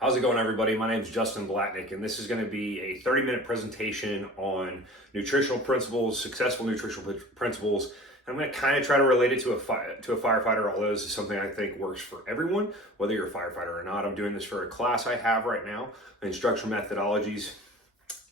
How's it going, everybody? My name is Justin Blatnik, and this is going to be a 30-minute presentation on nutritional principles, successful nutritional principles. I'm going to kind of try to relate it to a firefighter, although this is something I think works for everyone, whether you're a firefighter or not. I'm doing this for a class I have right now, instructional methodologies.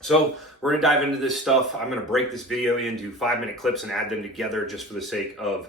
So we're going to dive into this stuff. I'm going to break this video into 5-minute clips and add them together just for the sake of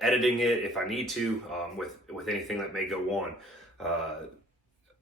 editing it if I need to, with anything that may go on.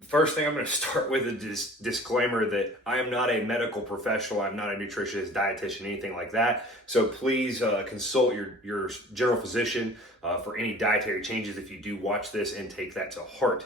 First thing I'm going to start with is disclaimer that I am not a medical professional. I'm not a nutritionist, dietitian, anything like that. So please consult your general physician for any dietary changes if you do watch this, and take that to heart.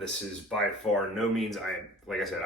This is by far no means, like I said,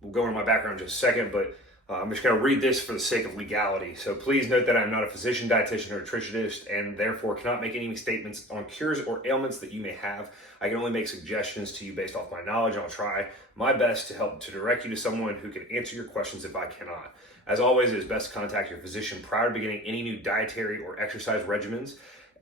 we'll go into my background in just a second, but I'm just going to read this for the sake of legality. So please note that I'm not a physician, dietitian, or nutritionist, and therefore cannot make any statements on cures or ailments that you may have. I can only make suggestions to you based off my knowledge, and I'll try my best to help to direct you to someone who can answer your questions if I cannot. As always, it is best to contact your physician prior to beginning any new dietary or exercise regimens,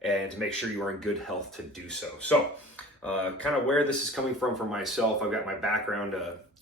and to make sure you are in good health to do so. So, kind of where this is coming from for myself, I've got my background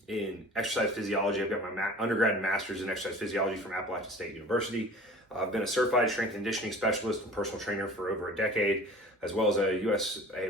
in exercise physiology. I've got my undergrad and master's in exercise physiology from Appalachian State University. I've been a certified strength and conditioning specialist and personal trainer for over a decade, as well as a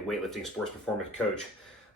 weightlifting sports performance coach.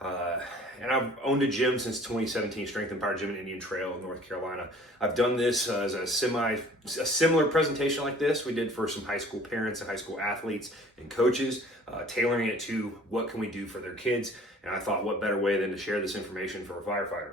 And I've owned a gym since 2017, Strength and Power Gym in Indian Trail, North Carolina. I've done this as a similar presentation like this we did for some high school parents and high school athletes and coaches, tailoring it to what can we do for their kids. And I thought, what better way than to share this information for a firefighter.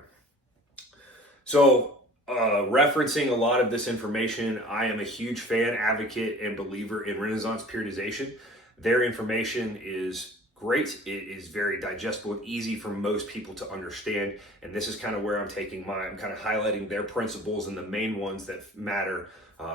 So, referencing a lot of this information, I am a huge fan, advocate, and believer in Renaissance periodization. Their information is great. It is very digestible and easy for most people to understand. And this is kind of where I'm I'm kind of highlighting their principles and the main ones that matter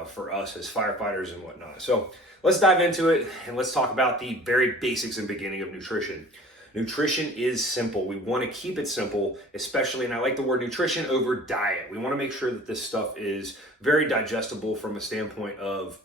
for us as firefighters and whatnot. So let's dive into it, and let's talk about the very basics and beginning of nutrition. Nutrition is simple. We want to keep it simple, especially, and I like the word nutrition over diet. We want to make sure that this stuff is very digestible from a standpoint of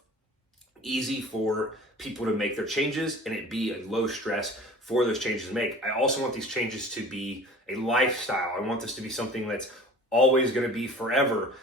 easy for people to make their changes, and it be a low stress for those changes to make. I also want these changes to be a lifestyle. I want this to be something that's always going to be forever,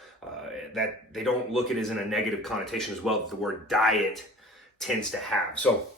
that they don't look at it as in a negative connotation as well that the word diet tends to have. So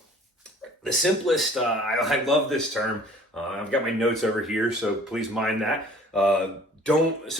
the simplest, I love this term. I've got my notes over here, so please mind that. So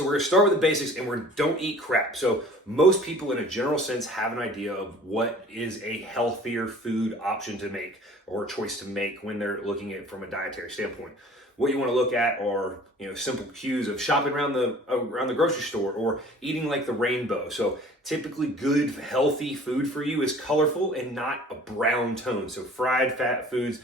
we're gonna start with the basics, and don't eat crap. So most people in a general sense have an idea of what is a healthier food option to make or choice to make when they're looking at it from a dietary standpoint. What you want to look at are, simple cues of shopping around the grocery store or eating like the rainbow. So typically good, healthy food for you is colorful and not a brown tone. So fried fat foods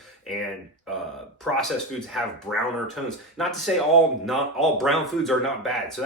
and processed foods have browner tones. Not to say not all brown foods are not bad. So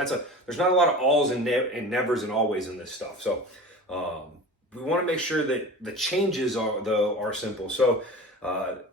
there's not a lot of alls and nevers and always in this stuff. So we want to make sure that the changes are simple. So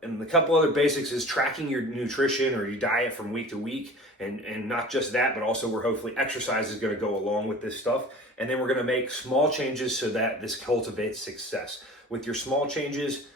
and a couple other basics is tracking your nutrition or your diet from week to week, and not just that, but also where hopefully exercise is going to go along with this stuff. And then we're going to make small changes so that this cultivates success. With your small changes,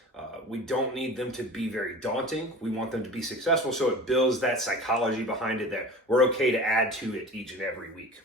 we don't need them to be very daunting. We want them to be successful, so it builds that psychology behind it that we're okay to add to it each and every week.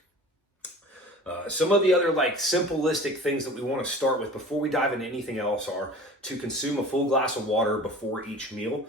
Some of the other simplistic things that we want to start with before we dive into anything else are to consume a full glass of water before each meal.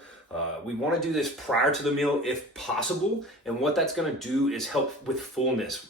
We want to do this prior to the meal if possible, and what that's going to do is help with fullness.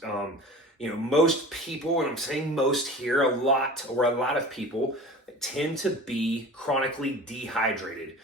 Most people, and I'm saying most here, a lot of people tend to be chronically dehydrated.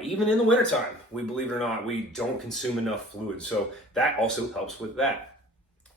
Even in the wintertime, believe it or not, we don't consume enough fluid, so that also helps with that.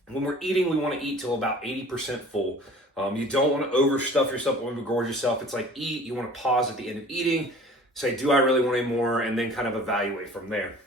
When we're eating, we want to eat till about 80% full. You don't want to overstuff yourself or overgorge yourself. It's like eat, you want to pause at the end of eating, say, do I really want any more? And then kind of evaluate from there.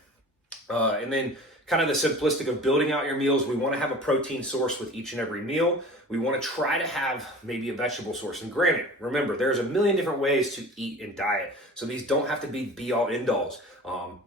And then kind of the simplistic of building out your meals. We want to have a protein source with each and every meal. We want to try to have maybe a vegetable source. And granted, remember, there's a million different ways to eat and diet. So these don't have to be be-all, end-alls.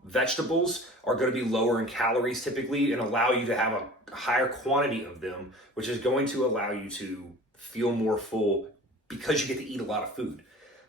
Vegetables are going to be lower in calories typically and allow you to have a higher quantity of them, which is going to allow you to feel more full because you get to eat a lot of food.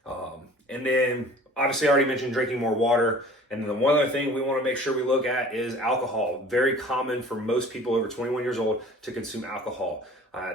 And then obviously I already mentioned drinking more water. And then the one other thing we want to make sure we look at is alcohol. Very common for most people over 21 years old to consume alcohol.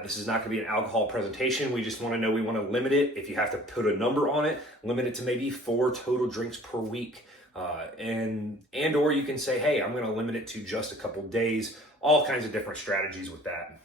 This is not going to be an alcohol presentation. We just want to know we want to limit it. If you have to put a number on it, limit it to maybe 4 total drinks per week. Or you can say, hey, I'm going to limit it to just a couple days. All kinds of different strategies with that.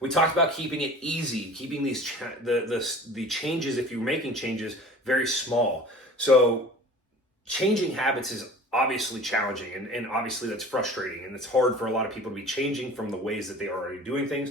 We talked about keeping it easy, keeping these the changes, if you're making changes, very small. So changing habits is obviously challenging, and obviously that's frustrating, and it's hard for a lot of people to be changing from the ways that they are already doing things.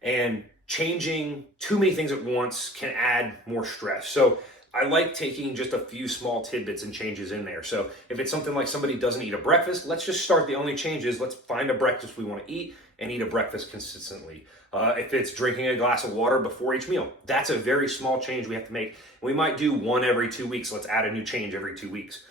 And changing too many things at once can add more stress. So I like taking just a few small tidbits and changes in there. So if it's something like somebody doesn't eat a breakfast, let's just start the only changes. Let's find a breakfast we want to eat and eat a breakfast consistently. If it's drinking a glass of water before each meal, that's a very small change we have to make. We might do one every 2 weeks. Let's add a new change every 2 weeks.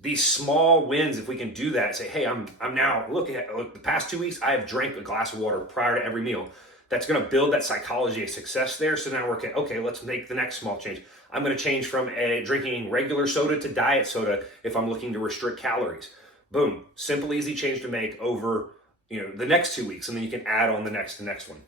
These small wins, if we can do that, say, hey, I'm now looking at the past 2 weeks, I have drank a glass of water prior to every meal. That's going to build that psychology of success there. So now we're okay, let's make the next small change. I'm going to change from drinking regular soda to diet soda if I'm looking to restrict calories. Boom, simple, easy change to make over the next 2 weeks, and then you can add on the next one.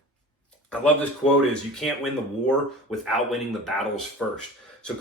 I love this quote is, you can't win the war without winning the battles first. So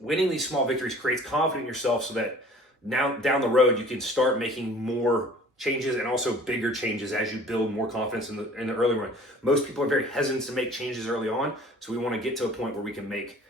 winning these small victories creates confidence in yourself so that now down the road you can start making more changes and also bigger changes as you build more confidence in the early run. Most people are very hesitant to make changes early on, so we want to get to a point where we can make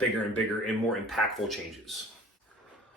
bigger and bigger and more impactful changes.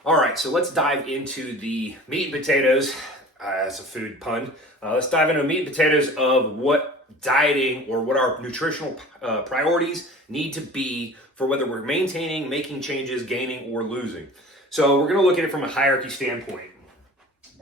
All right, so let's dive into the meat and potatoes. That's a food pun. Let's dive into meat and potatoes of what dieting or what our nutritional priorities need to be for whether we're maintaining, making changes, gaining, or losing. So we're going to look at it from a hierarchy standpoint.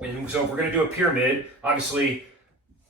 And so if we're going to do a pyramid, obviously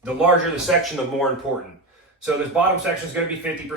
the larger the section, the more important. So this bottom section is going to be 50%.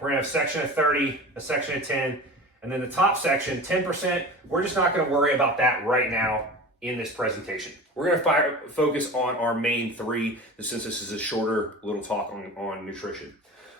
We're going to have a section of 30, a section of 10, and then the top section, 10%. We're just not going to worry about that right now in this presentation. We're going to focus on our main 3, since this is a shorter little talk on nutrition.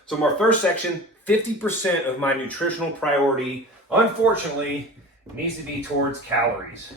So in our first section, 50% of my nutritional priority, unfortunately, needs to be towards calories.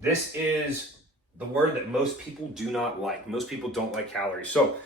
This is the word that most people do not like. Most people don't like calories. So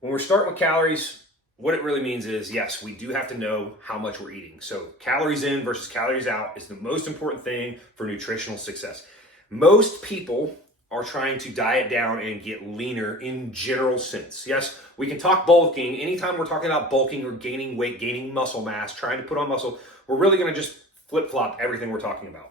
when we're starting with calories, what it really means is, yes, we do have to know how much we're eating. So calories in versus calories out is the most important thing for nutritional success. Most people are trying to diet down and get leaner in general sense. Yes, we can talk bulking. Anytime we're talking about bulking or gaining weight, gaining muscle mass, trying to put on muscle, we're really going to just flip-flop everything we're talking about.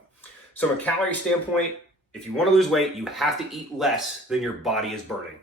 So from a calorie standpoint, if you want to lose weight, you have to eat less than your body is burning.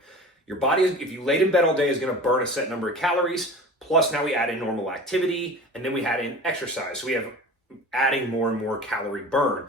Your body, if you laid in bed all day, is going to burn a set number of calories. Plus now we add in normal activity, and then we add in exercise. So we have adding more and more calorie burn.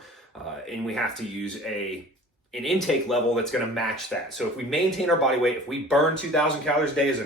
And we have to use an intake level that's going to match that. So if we maintain our body weight, if we burn 2,000 calories a day is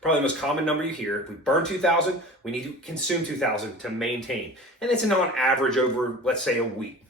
probably the most common number you hear. If we burn 2,000, we need to consume 2,000 to maintain. And it's on average over, let's say, a week.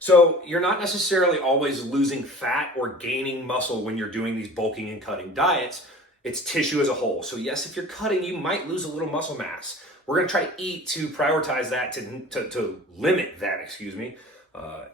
So you're not necessarily always losing fat or gaining muscle when you're doing these bulking and cutting diets. It's tissue as a whole. So yes, if you're cutting, you might lose a little muscle mass. We're going to try to eat to prioritize that, to limit that,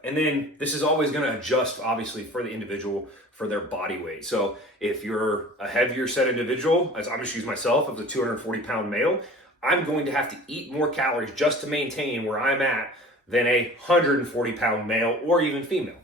and then this is always going to adjust, obviously, for the individual, for their body weight. So if you're a heavier set individual, as I'm just use myself, as a 240-pound male, I'm going to have to eat more calories just to maintain where I'm at than a 140-pound male or even female.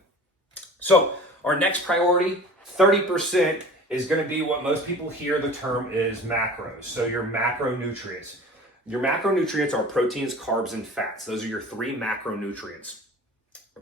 So our next priority, 30%, is going to be what most people hear the term is macros. So your macronutrients. Your macronutrients are proteins, carbs, and fats. Those are your 3 macronutrients.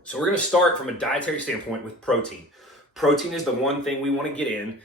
So we're going to start from a dietary standpoint with protein. Protein is the one thing we want to get in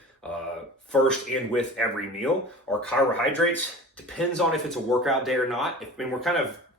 first and with every meal. Our carbohydrates, depends on if it's a workout day or not.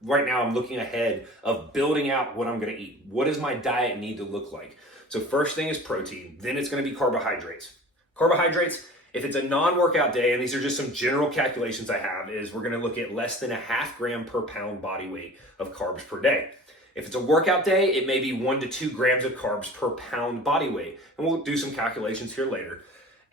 Right now I'm looking ahead of building out what I'm going to eat. What does my diet need to look like? So first thing is protein, then it's going to be carbohydrates. Carbohydrates, if it's a non-workout day, and these are just some general calculations I have, is we're going to look at less than a half gram per pound body weight of carbs per day. If it's a workout day, it may be 1 to 2 grams of carbs per pound body weight. And we'll do some calculations here later.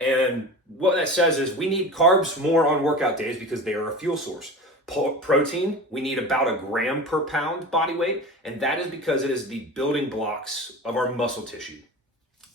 And what that says is we need carbs more on workout days because they are a fuel source. Protein, we need about 1 gram per pound body weight, and that is because it is the building blocks of our muscle tissue.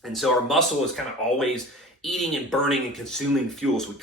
And so our muscle is kind of always eating and burning and consuming fuel, so we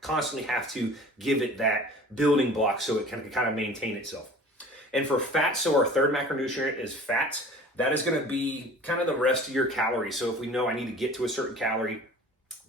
constantly have to give it that building block so it can kind of maintain itself. And for fats, so our third macronutrient is fats. That is going to be kind of the rest of your calories. So if we know I need to get to a certain calorie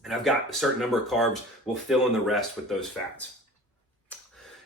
and I've got a certain number of carbs, we'll fill in the rest with those fats.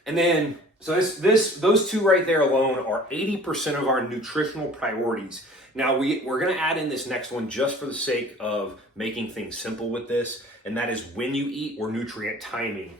And then, so those two right there alone are 80% of our nutritional priorities. Now we're going to add in this next one just for the sake of making things simple with this, and that is when you eat or nutrient timing.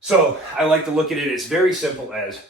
So I like to look at it as very simple as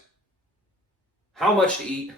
how much to eat,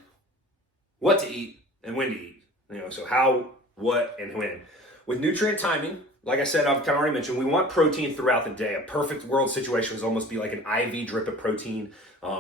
what to eat, and when to eat. So how, what, and when. With nutrient timing, like I said, I've kind of already mentioned, we want protein throughout the day. A perfect world situation would almost be like an IV drip of protein,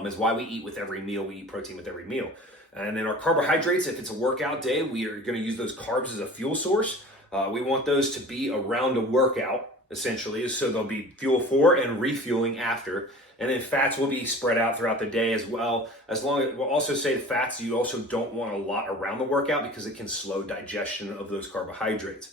is why we eat with every meal. We eat protein with every meal. And then our carbohydrates, if it's a workout day, we are going to use those carbs as a fuel source. We want those to be around a workout, essentially, so they'll be fuel for and refueling after. And then fats will be spread out throughout the day as well. We'll also say the fats, you also don't want a lot around the workout because it can slow digestion of those carbohydrates.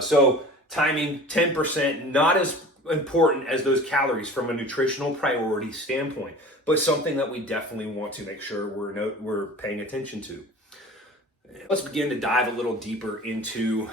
So timing, 10%, not as important as those calories from a nutritional priority standpoint, but something that we definitely want to make sure we're paying attention to. Let's begin to dive a little deeper into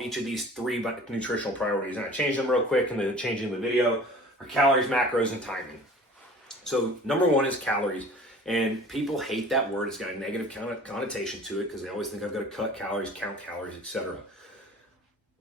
each of these 3 nutritional priorities. And I changed them real quick in the changing the video. Are calories, macros, and timing. So number 1 is calories. And people hate that word. It's got a negative connotation to it because they always think I've got to cut calories, count calories, etc.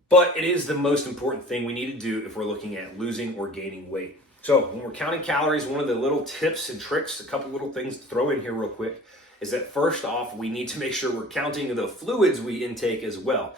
But it is the most important thing we need to do if we're looking at losing or gaining weight. So when we're counting calories, one of the little tips and tricks, a couple little things to throw in here real quick, is that first off, we need to make sure we're counting the fluids we intake as well.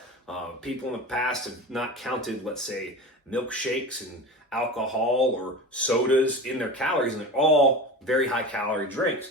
People in the past have not counted, let's say, milkshakes and alcohol or sodas in their calories, and they're all very high calorie drinks.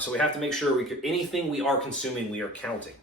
So we have to make sure anything we are consuming, we are counting.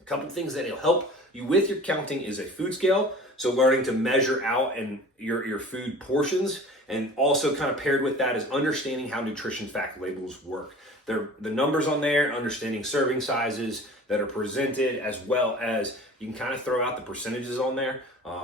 A couple things that will help you with your counting is a food scale. So learning to measure out and your food portions, and also kind of paired with that is understanding how nutrition fact labels work. The numbers on there, understanding serving sizes that are presented, as well as you can kind of throw out the percentages on there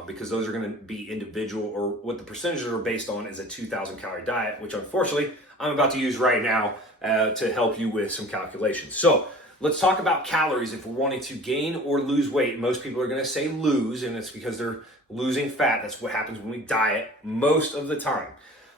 because those are going to be individual, or what the percentages are based on is a 2,000 calorie diet, which unfortunately I'm about to use right now to help you with some calculations. So let's talk about calories. If we're wanting to gain or lose weight, most people are going to say lose, and it's because they're losing fat. That's what happens when we diet most of the time.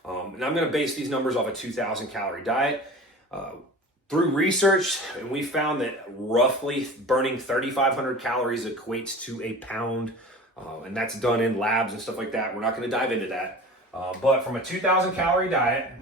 And I'm going to base these numbers off a 2,000 calorie diet. Through research, and we found that roughly burning 3,500 calories equates to a pound, and that's done in labs and stuff like that. We're not going to dive into that. But from a 2,000 calorie diet,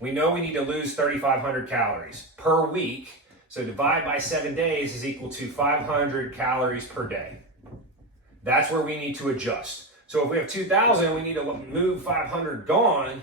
we know we need to lose 3,500 calories per week. So divide by 7 days is equal to 500 calories per day. That's where we need to adjust. So if we have 2,000, we need to move 500 gone.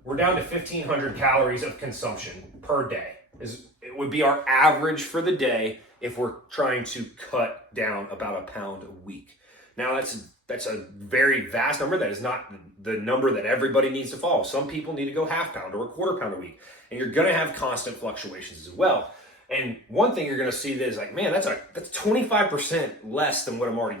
We're down to 1,500 calories of consumption per day. It would be our average for the day if we're trying to cut down about a pound a week. Now that's a very vast number. That is not the number that everybody needs to follow. Some people need to go half pound or a quarter pound a week, and you're going to have constant fluctuations as well. And one thing you're going to see that is like, man, that's 25% less than what I'm already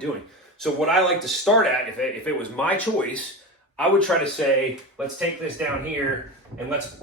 doing. So what I like to start at, if it was my choice, I would try to say, let's take this down here and let's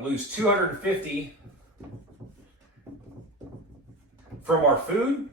lose 250 from our food.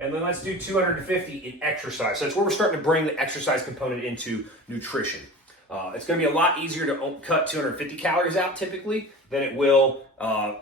And then let's do 250 in exercise. So that's where we're starting to bring the exercise component into nutrition. It's going to be a lot easier to cut 250 calories out typically than it will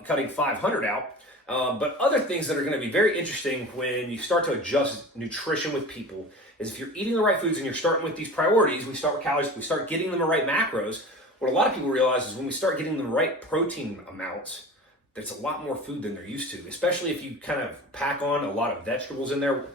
cutting 500 out. But other things that are going to be very interesting when you start to adjust nutrition with people is if you're eating the right foods and you're starting with these priorities, we start with calories, we start getting them the right macros. What a lot of people realize is when we start getting the right protein amounts, there's a lot more food than they're used to, especially if you kind of pack on a lot of vegetables in there.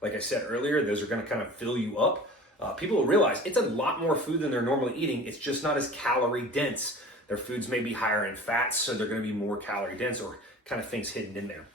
Like I said earlier, those are going to kind of fill you up. People will realize it's a lot more food than they're normally eating. It's just not as calorie dense. Their foods may be higher in fats, so they're going to be more calorie dense or kind of things hidden in there.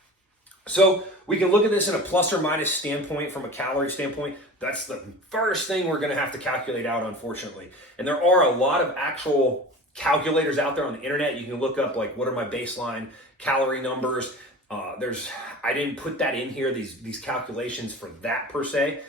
So we can look at this in a plus or minus standpoint from a calorie standpoint. That's the first thing we're gonna have to calculate out, unfortunately. And there are a lot of actual calculators out there on the internet. You can look up like, what are my baseline calorie numbers? I didn't put that in here, these calculations for that per se,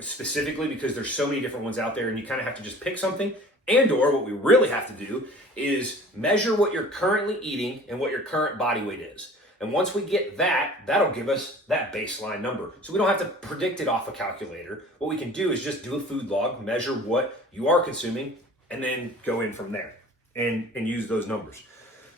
specifically because there's so many different ones out there, and you kind of have to just pick something. And or what we really have to do is measure what you're currently eating and what your current body weight is. And once we get that, that'll give us that baseline number. So we don't have to predict it off a calculator. What we can do is just do a food log, measure what you are consuming, and then go in from there and use those numbers.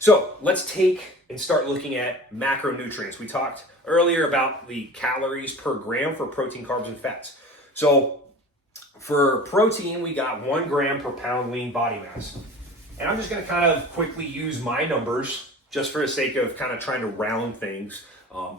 So let's take and start looking at macronutrients. We talked earlier about the calories per gram for protein, carbs, and fats. So for protein, we got 1 gram per pound lean body mass. And I'm just gonna kind of quickly use my numbers just for the sake of kind of trying to round things.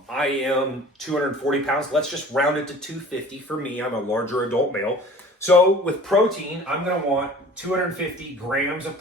I am 240 pounds. Let's just round it to 250 for me. I'm a larger adult male. So with protein, I'm gonna want 250 grams of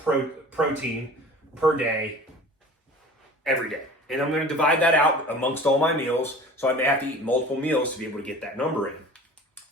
protein per day, every day. And I'm gonna divide that out amongst all my meals. So I may have to eat multiple meals to be able to get that number in.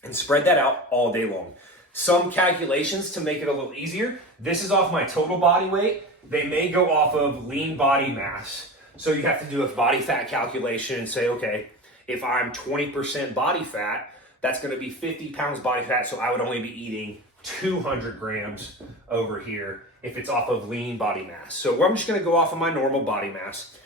And spread that out all day long. Some calculations to make it a little easier. This is off my total body weight. They may go off of lean body mass. So you have to do a body fat calculation and say, okay, if I'm 20% body fat, that's gonna be 50 pounds body fat, so I would only be eating 200 grams over here if it's off of lean body mass. So I'm just gonna go off of my normal body mass.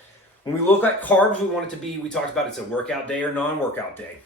When we look at carbs, we want it to be, we talked about it's a workout day or non-workout day.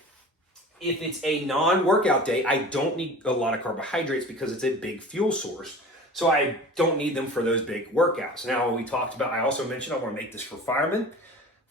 If it's a non-workout day, I don't need a lot of carbohydrates because it's a big fuel source. So I don't need them for those big workouts. Now we talked about, I also mentioned I want to make this for firemen.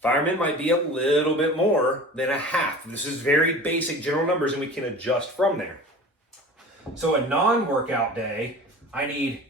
Firemen might be a little bit more than a half. This is very basic general numbers and we can adjust from there. So a non-workout day, I need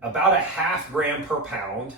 about a half gram per pound.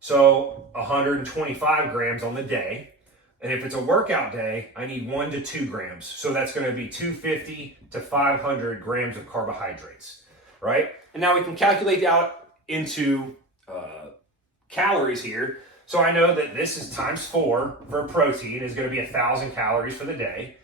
So 125 grams on the day. And if it's a workout day, I need 1 to 2 grams. So that's gonna be 250 to 500 grams of carbohydrates, right? And now we can calculate out into calories here. So I know that this is times 4 for protein is gonna be 1,000 calories for the day.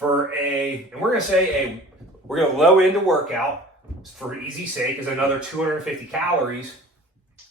And we're gonna say we're gonna low into workout for easy sake is another 250 calories,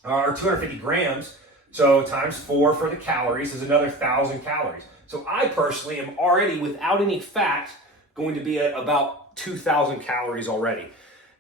or 250 grams. So times 4 for the calories is another 1,000 calories. So I personally am already, without any fat, going to be at about 2,000 calories already.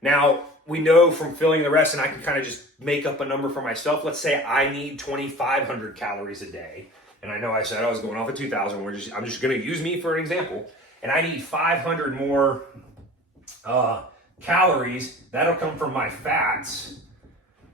Now, we know from filling the rest, and I can kind of just make up a number for myself. Let's say I need 2,500 calories a day. And I know I said I was going off of 2,000. I'm just going to use me for an example. And I need 500 more calories. That'll come from my fats.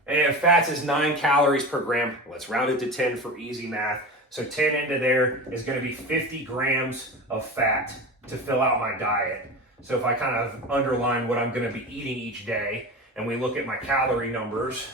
And fats is 9 calories per gram. Let's round it to 10 for easy math. So 10 into there is going to be 50 grams of fat to fill out my diet. So if I kind of underline what I'm going to be eating each day and we look at my calorie numbers,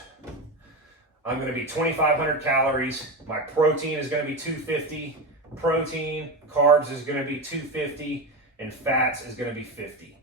I'm going to be 2,500 calories. My protein is going to be 250. Protein, carbs is going to be 250, and fats is going to be 50.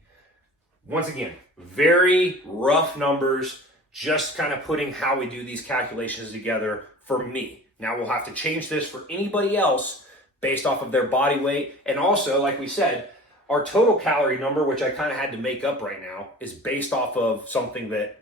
Once again, very rough numbers, just kind of putting how we do these calculations together for me. Now we'll have to change this for anybody else based off of their body weight. And also, like we said, our total calorie number, which I kind of had to make up right now, is based off of something that,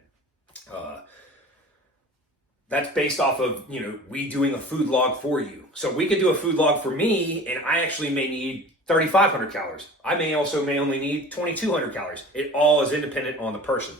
that's based off of, we doing a food log for you. So we could do a food log for me, and I actually may need 3,500 calories. I may only need 2,200 calories. It all is independent on the person.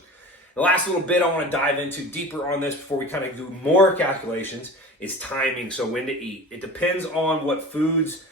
The last little bit I want to dive into deeper on this before we kind of do more calculations is timing, so when to eat. It depends on what foods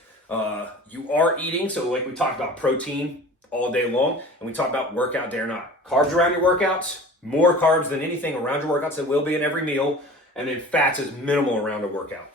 you are eating. So like we talked about protein all day long, and we talked about workout day or not. Carbs around your workouts, more carbs than anything around your workouts. That will be in every meal, and then fats is minimal around a workout.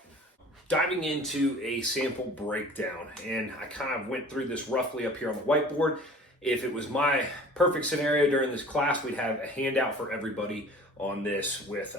Diving into a sample breakdown, and I kind of went through this roughly up here on the whiteboard. If it was my perfect scenario during this class, we'd have a handout for everybody on this with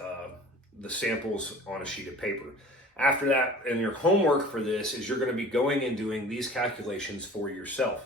the samples on a sheet of paper. After that, and your homework for this is you're going to be going and doing these calculations for yourself.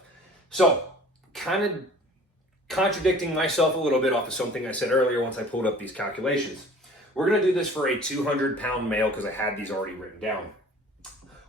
So, kind of contradicting myself a little bit off of something I said earlier once I pulled up these calculations. We're going to do this for a 200-pound male because I had these already written down.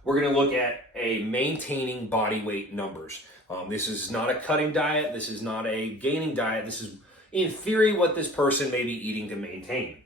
we're going to look at a maintaining body weight numbers. This is not a cutting diet. This is not a gaining diet. This is, in theory, what this person may be eating to maintain.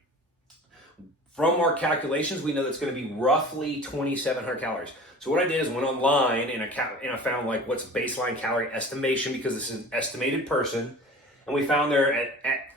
From our calculations, we know that's going to be roughly 2,700 calories. So what I did is went online and I found like what's baseline calorie estimation, because this is an estimated person. And we found there at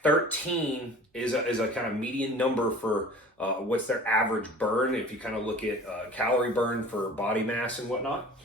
13 is a kind of median number for what's their average burn. If you kind of look at calorie burn for body mass and whatnot,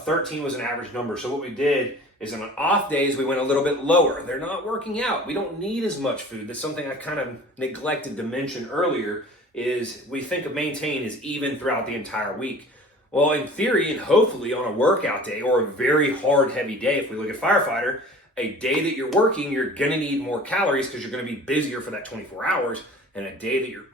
13 was an average number. So what we did is on off days, we went a little bit lower. They're not working out. We don't need as much food. That's something I kind of neglected to mention earlier, is we think of maintain as even throughout the entire week. Well, in theory, and hopefully on a workout day or a very hard, heavy day, if we look at firefighter, a day that you're working, you're going to need more calories because you're going to be busier for that 24 hours. And a day that you're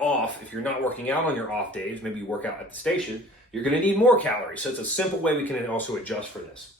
off, if you're not working out on your off days, maybe you work out at the station, you're going to need more calories. So it's a simple way we can also adjust for this.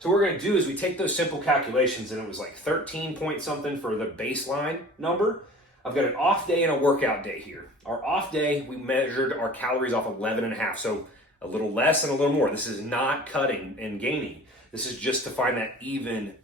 So what we're going to do is we take those simple calculations, and it was like 13 point something for the baseline number. I've got an off day and a workout day here. Our off day, we measured our calories off 11.5. So a little less and a little more. This is not cutting and gaining. This is just to find that even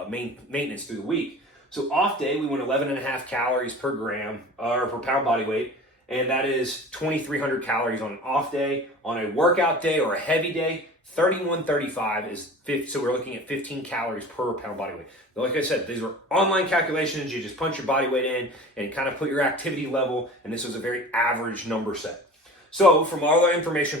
maintenance through the week. So off day, we went 11.5 calories per gram or per pound body weight, and that is 2,300 calories on an off day. On a workout day or a heavy day, 3135 is 50. So we're looking at 15 calories per pound body weight. But like I said, these are online calculations. You just punch your body weight in and kind of put your activity level, and this was a very average number set. So from all our information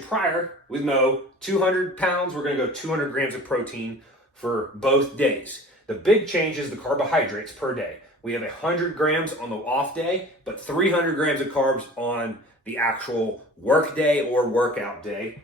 prior, we know 200 pounds, we're going to go 200 grams of protein for both days. The big change is the carbohydrates per day. We have 100 grams on the off day, but 300 grams of carbs on the actual work day or workout day.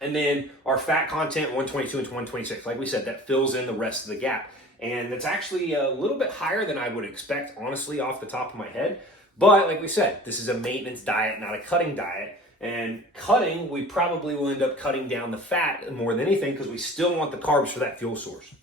And then our fat content, 122 and 126. Like we said, that fills in the rest of the gap. And it's actually a little bit higher than I would expect, honestly, off the top of my head. But like we said, this is a maintenance diet, not a cutting diet. And cutting, we probably will end up cutting down the fat more than anything because we still want the carbs for that fuel source.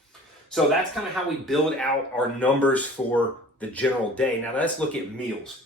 So that's kind of how we build out our numbers for the general day. Now let's look at meals.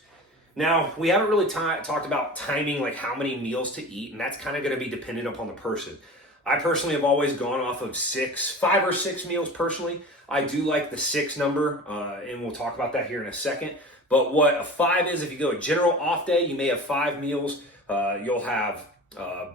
Now, we haven't really talked about timing, like how many meals to eat, and that's kind of going to be dependent upon the person. I personally have always gone off of 5 or 6 meals personally. I do like the 6 number, and we'll talk about that here in a second. But what a 5 is, if you go a general off day, you may have 5 meals. You'll have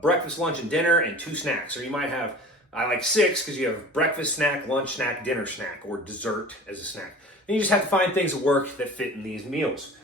breakfast, lunch, and dinner, and 2 snacks. Or you might have, I like 6 because you have breakfast snack, lunch snack, dinner snack, or dessert as a snack. And you just have to find things that work that fit in these meals.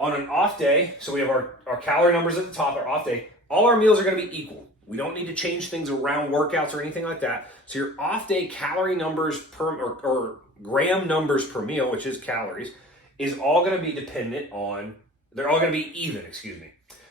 On an off day, so we have our calorie numbers at the top, our off day, all our meals are going to be equal. We don't need to change things around workouts or anything like that. So your off day calorie numbers or gram numbers per meal, which is calories, is all going to be dependent on, they're all going to be even,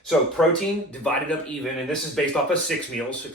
So protein divided up even, and this is based off of 6 meals,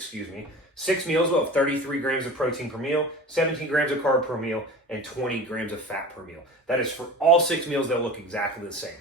6 meals will have 33 grams of protein per meal, 17 grams of carb per meal, and 20 grams of fat per meal. That is for all 6 meals, they'll look exactly the same.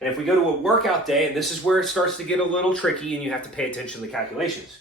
And if we go to a workout day, and this is where it starts to get a little tricky and you have to pay attention to the calculations.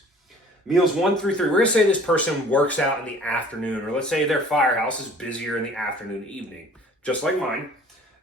Meals 1 through 3, we're going to say this person works out in the afternoon, or let's say their firehouse is busier in the afternoon and evening, just like mine.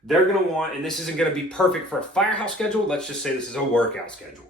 They're going to want, and this isn't going to be perfect for a firehouse schedule, let's just say this is a workout schedule.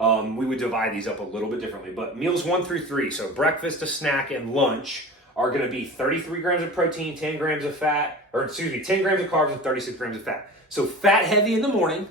We would divide these up a little bit differently, but meals 1 through 3, so breakfast, a snack, and lunch are going to be 33 grams of protein, 10 grams of fat, 10 grams of carbs and 36 grams of fat. So fat heavy in the morning,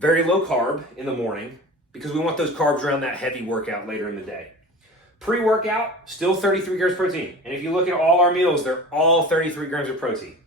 very low carb in the morning, because we want those carbs around that heavy workout later in the day. Pre-workout, still 33 grams of protein. And if you look at all our meals, they're all 33 grams of protein.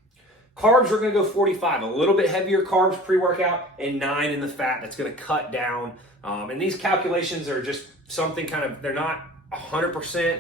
Carbs, we're going to go 45, a little bit heavier carbs pre-workout, and 9 in the fat. That's going to cut down. And these calculations are just something they're not 100%.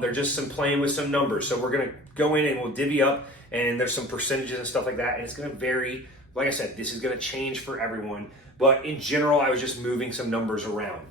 They're just some playing with some numbers. So we're going to go in and we'll divvy up, and there's some percentages and stuff like that. And it's going to vary. Like I said, this is going to change for everyone. But in general, I was just moving some numbers around.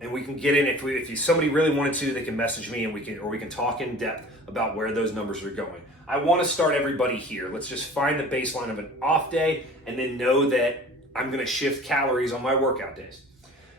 And we can get in, if somebody really wanted to, they can message me and we can talk in depth about where those numbers are going. I want to start everybody here. Let's just find the baseline of an off day and then know that I'm going to shift calories on my workout days.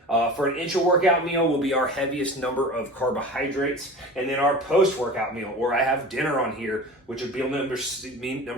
For an intra-workout meal will be our heaviest number of carbohydrates, and then our post-workout meal, or I have dinner on here, which would be number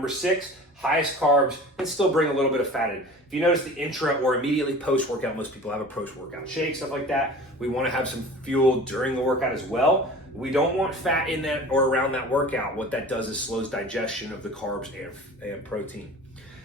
6, highest carbs, and still bring a little bit of fat in. If you notice the intra or immediately post-workout, most people have a post-workout shake, stuff like that. We want to have some fuel during the workout as well. We don't want fat in that or around that workout. What that does is slows digestion of the carbs and protein.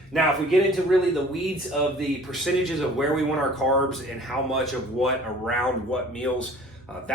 Now, if we get into really the weeds of the percentages of where we want our carbs and how much of what around what meals, like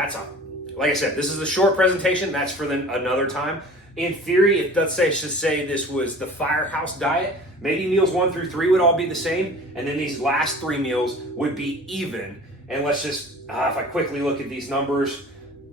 I said, this is a short presentation. That's for another time. In theory, let's say this was the Firehouse diet. Maybe meals 1 through 3 would all be the same, and then these last 3 meals would be even. And let's just, if I quickly look at these numbers,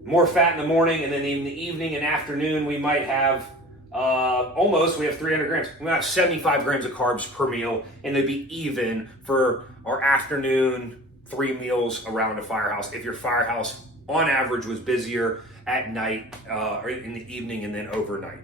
more fat in the morning, and then in the evening and afternoon, we might have we have 300 grams. We might have 75 grams of carbs per meal, and they'd be even for our afternoon 3 meals around a Firehouse. If your Firehouse, on average, was busier at night or in the evening and then overnight.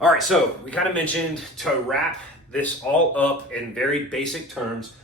All right, so we kind of mentioned, to wrap this all up in very basic terms,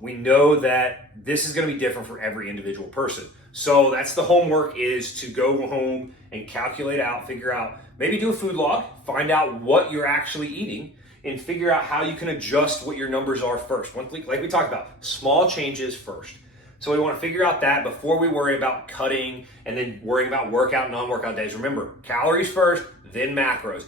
we know that this is going to be different for every individual person. So that's the homework, is to go home and calculate out, figure out, maybe do a food log, find out what you're actually eating, and figure out how you can adjust what your numbers are first. Like we talked about, small changes first. So we want to figure out that before we worry about cutting and then worrying about workout and non-workout days. Remember, calories first, then macros.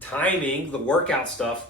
Timing the workout stuff,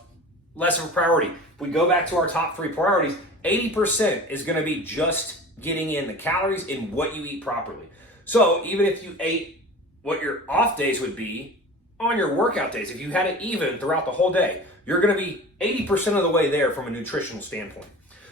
less of a priority. If we go back to our top 3 priorities, 80% is going to be just getting in the calories and what you eat properly. So even if you ate what your off days would be on your workout days, if you had it even throughout the whole day, you're going to be 80% of the way there from a nutritional standpoint.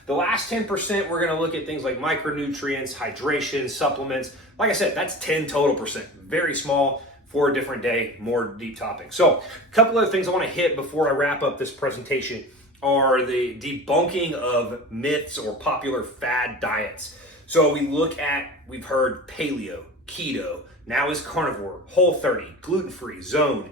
The last 10%, we're going to look at things like micronutrients, hydration, supplements. Like I said, that's 10 total percent. Very small for a different day, more deep topics. So a couple other things I want to hit before I wrap up this presentation are the debunking of myths or popular fad diets. So we've heard paleo, keto, now is carnivore, Whole30, gluten-free, zone,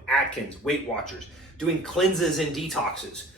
Atkins, Weight Watchers, doing cleanses and detoxes.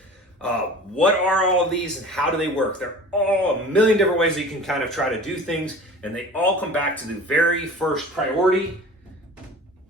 What are all of these and how do they work? They're all a million different ways that you can kind of try to do things, and they all come back to the very first priority.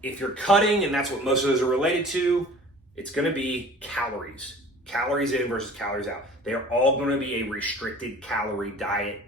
If you're cutting, and that's what most of those are related to, it's going to be calories. Calories in versus calories out. They are all going to be a restricted calorie diet,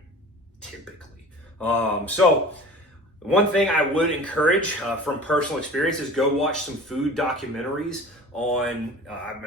typically. So one thing I would encourage from personal experience is go watch some food documentaries on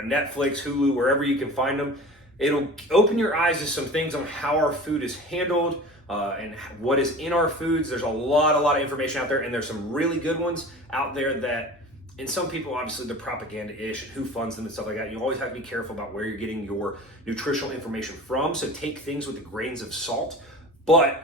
Netflix, Hulu, wherever you can find them. It'll open your eyes to some things on how our food is handled and what is in our foods. There's a lot of information out there, and there's some really good ones out there that, and some people, obviously, they're propaganda-ish and who funds them and stuff like that. You always have to be careful about where you're getting your nutritional information from, so take things with the grains of salt, but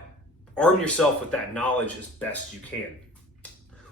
arm yourself with that knowledge as best you can.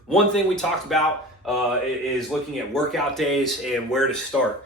One thing we talked about is looking at workout days and where to start.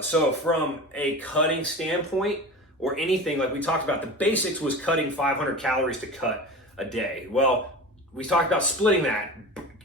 So from a cutting standpoint, or anything like we talked about, the basics was cutting 500 calories to cut a day. Well, we talked about splitting that,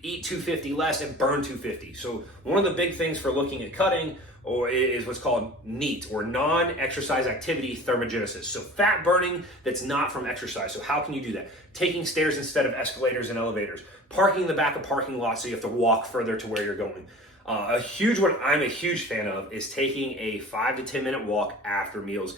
eat 250 less and burn 250. So one of the big things for looking at cutting is what's called NEAT, or non-exercise activity thermogenesis. So fat burning that's not from exercise. So how can you do that? Taking stairs instead of escalators and elevators. Parking in the back of parking lots so you have to walk further to where you're going. A huge one I'm a huge fan of is taking a 5 to 10 minute walk after meals.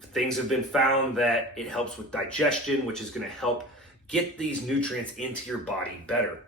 Things have been found that it helps with digestion, which is going to help get these nutrients into your body better.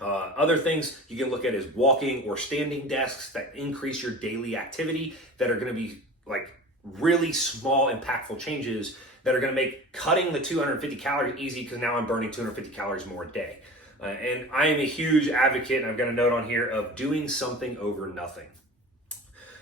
Other things you can look at is walking or standing desks that increase your daily activity, that are going to be like really small, impactful changes that are going to make cutting the 250 calories easy, because now I'm burning 250 calories more a day. And I am a huge advocate, and I've got a note on here, of doing something over nothing.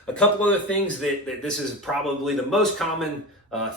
A couple other things that this is probably the most common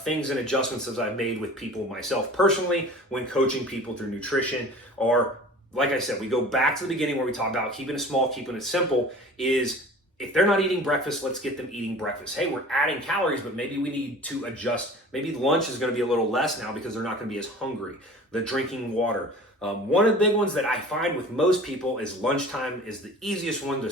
things and adjustments that I've made with people myself personally when coaching people through nutrition are, like I said, we go back to the beginning where we talk about keeping it small, keeping it simple, is if they're not eating breakfast, let's get them eating breakfast. Hey, we're adding calories, but maybe we need to adjust. Maybe lunch is going to be a little less now because they're not going to be as hungry. They're drinking water. One of the big ones that I find with most people is lunchtime is the easiest one to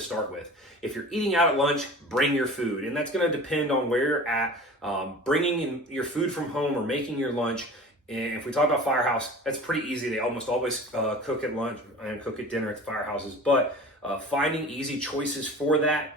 start with. If you're eating out at lunch, bring your food. And that's going to depend on where you're at. Bringing in your food from home or making your lunch. And if we talk about Firehouse, that's pretty easy. They almost always cook at lunch and cook at dinner at the Firehouses. But finding easy choices for that.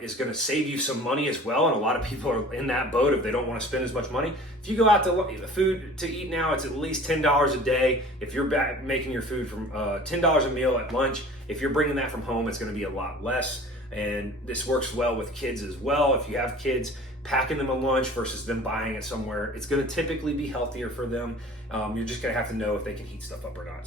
is going to save you some money as well. And a lot of people are in that boat if they don't want to spend as much money. If you go out to food to eat now, it's at least $10 a day. If you're making your food from $10 a meal at lunch, if you're bringing that from home, it's going to be a lot less. And this works well with kids as well. If you have kids, packing them a lunch versus them buying it somewhere, it's going to typically be healthier for them. You're just going to have to know if they can heat stuff up or not.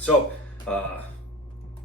So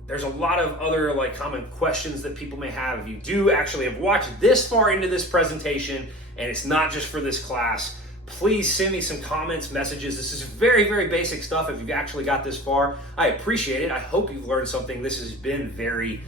there's a lot of other like common questions that people may have. If you do actually have watched this far into this presentation and it's not just for this class, please send me some comments, messages. This is very, very basic stuff. If you've actually got this far, I appreciate it. I hope you've learned something. This has been very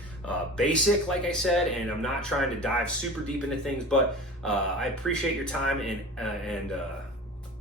basic, like I said, and I'm not trying to dive super deep into things, but I appreciate your time and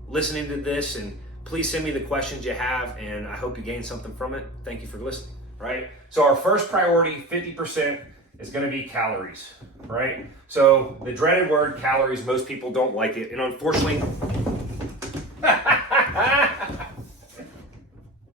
listening to this, and please send me the questions you have, and I hope you gained something from it. Thank you for listening, right? So our first priority, 50%, is going to be calories, right? So the dreaded word calories, most people don't like it, and unfortunately,